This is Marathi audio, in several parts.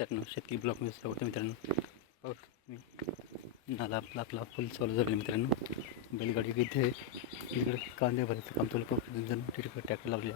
मित्रांनो, शेती ब्लॉगमध्ये स्वागत आहे मित्रांनो. पाऊस मी नाला आपला फुल चालू झालं मित्रांनो. बैलगाडी इथे इकडे कांदे भरायचं काम चालू जण तिकडे ट्रॅक्टर लावले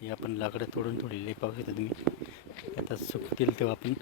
हे आपण लाकडं तोडून ठेवलेले पाऊस येतं तुम्ही आता सुकतील तेव्हा आपण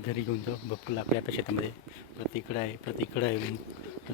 घरी घेऊन जाऊ. भरपूर लाकडे आपल्या शेतामध्ये प्रत्येकडे आहे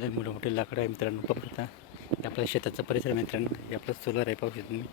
लय मोठे लाकडं आहे मित्रांनो. पाऊस आता हे आपल्या शेताचा परिसर आहे मित्रांनो. हे आपलं सोलर आहे पाऊस तुम्ही.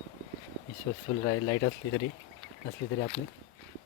ही सोलर आहे. लाईट असली तरी आपले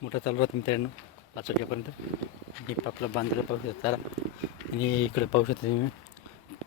मोठा चालू राहतो मित्रांनो 5 वाजेपर्यंत. हे आपला बांधलेला पाऊस येतो चारा आणि इकडे पाऊस येतो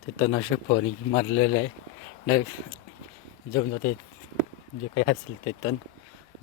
ते तणनाशक फवारणी मारलेलं आहे. डायरेक्ट जळून जाते जे काही असेल ते तण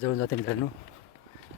जळून जाते मित्रांनो.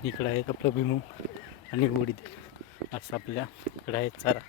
इकडं आहे आपलं भुईमूग आणि उडीद असं आपल्या इकडं आहे चारा.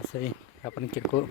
असं आपण किरकोळ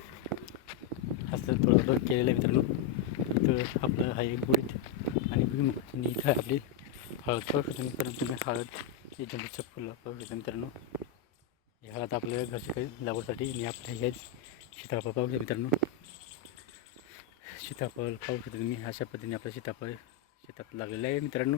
असं थोडं केलेलं आहे मित्रांनो. तर आपलं आहे उडीद आणि भुईमूग आणि इथं आपली हळद पाहू शकतो मित्रांनो. तुम्ही हळद हे झेंडूचं फुलं पाहू शकता मित्रांनो. हे हळद आपल्या घरच्या काही लागवडसाठी आणि आपल्या हे सीताफळ पाहू शकता मित्रांनो. सीताफळ पाहू शकता तुम्ही. अशा पद्धतीने आपलं सीताफळ शेतात लागलेलं आहे मित्रांनो.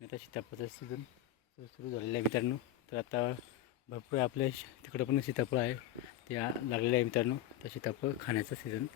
आता सीताफळाचं सीझन सुरू झालेलं आहे मित्रांनो. तर आता भरपूर आपल्या तिकडं पण सीताफळ आहे ते लागलेलं आहे मित्रांनो. तर सीताफळ खाण्याचं सीझन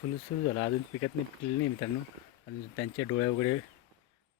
फुल सुरू झालं. अजून पिकत नाही, पिकलेलं नाही मित्रांनो. आणि त्यांच्या डोळ्या वगैरे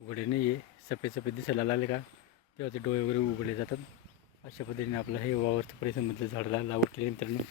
उघडे नाही आहे, सफेद दिसायला लागले का तेव्हा ते डोळे वगैरे उघडले जातात. अशा पद्धतीने आपलं हे वावरचं परिसरामधलं झाडाला लागवड केली मित्रांनो.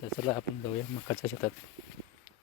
तर चला आपण जाऊया मकाच्या शेतात.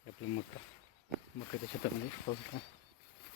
आपलं मकाच्या शेतामध्ये पाऊस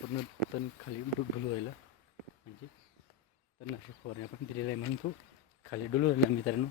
पूर्ण तण खाली डुलू राहिला म्हणजे तणनाशक फवारणी आपण दिलेलं आहे म्हणून तो खाली डुलू राहिला मित्रांनो.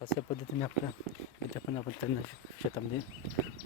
अशा पद्धतीने आपल्या इथं पण आपण तणनाशक शेतामध्ये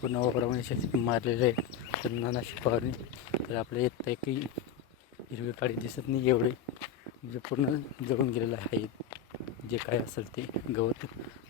पूर्ण वापरामध्ये शेती मारलेलं आहे तणनाशक फवारणी. तर आपल्या येत काही हिरवी काळी दिसत नाही एवढे म्हणजे पूर्ण जळून गेलेलं आहे. जे काय असेल ते गवत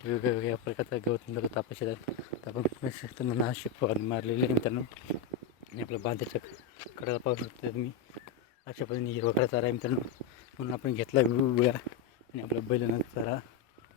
वेगवेगळ्या प्रकारचं गवत निघत आपल्या शेतात. तर आपण तणनाशक फवारणी मारलेली आहे मित्रांनो. आणि आपल्या बांधाच्या कडाला पाहू शकता तुम्ही. अशा पद्धतीने हिरवा चारा आहे मित्रांनो. म्हणून आपण घेतला वेळा आणि आपल्या बैलांना चारा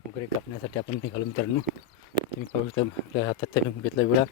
वगैरे कापण्यासाठी आपण निघालो मित्रांनो. तुम्ही पाहू शकता आपल्या हातात घेतला वेळा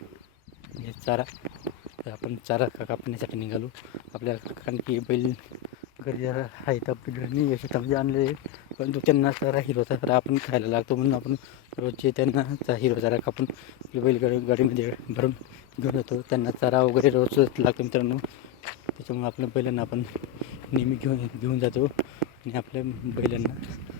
हे चारा. तर आपण चारा कापण्यासाठी निघालो आपल्या, कारण की बैल घरी जरा आहेत आपल्या घरी शेतामध्ये आणले परंतु त्यांना चारा हिरवा चारा आपण खायला लागतो म्हणून आपण रोजचे त्यांना हिरवा चारा कापून आपल्या गाडीमध्ये भरून घेऊन जातो. त्यांना चारा वगैरे रोज लागतो मित्रांनो. त्याच्यामुळे आपल्या बैलांना आपण नेहमी घेऊन जातो आणि आपल्या बैलांना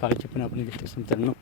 काळजी पण आपण घेतो मित्रांनो.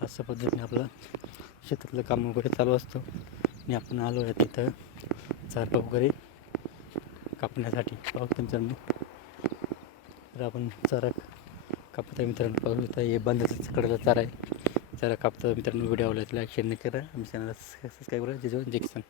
अशा पद्धतीने आपलं शेतातलं काम वगैरे चालू असतं आणि आपण आलो आहे तिथं चारा वगैरे कापण्यासाठी पाहतो मित्रांनो. तर आपण चारा कापत आहे मित्रांनो. पाहू शकता हे बांधाचा कडेला चारा आहे. चारा कापतो मित्रांनो. व्हिडिओ आवडला लाईक शेअर करा. आमच्या चॅनलला सबस्क्राईब करा. जय जवान जय किसान.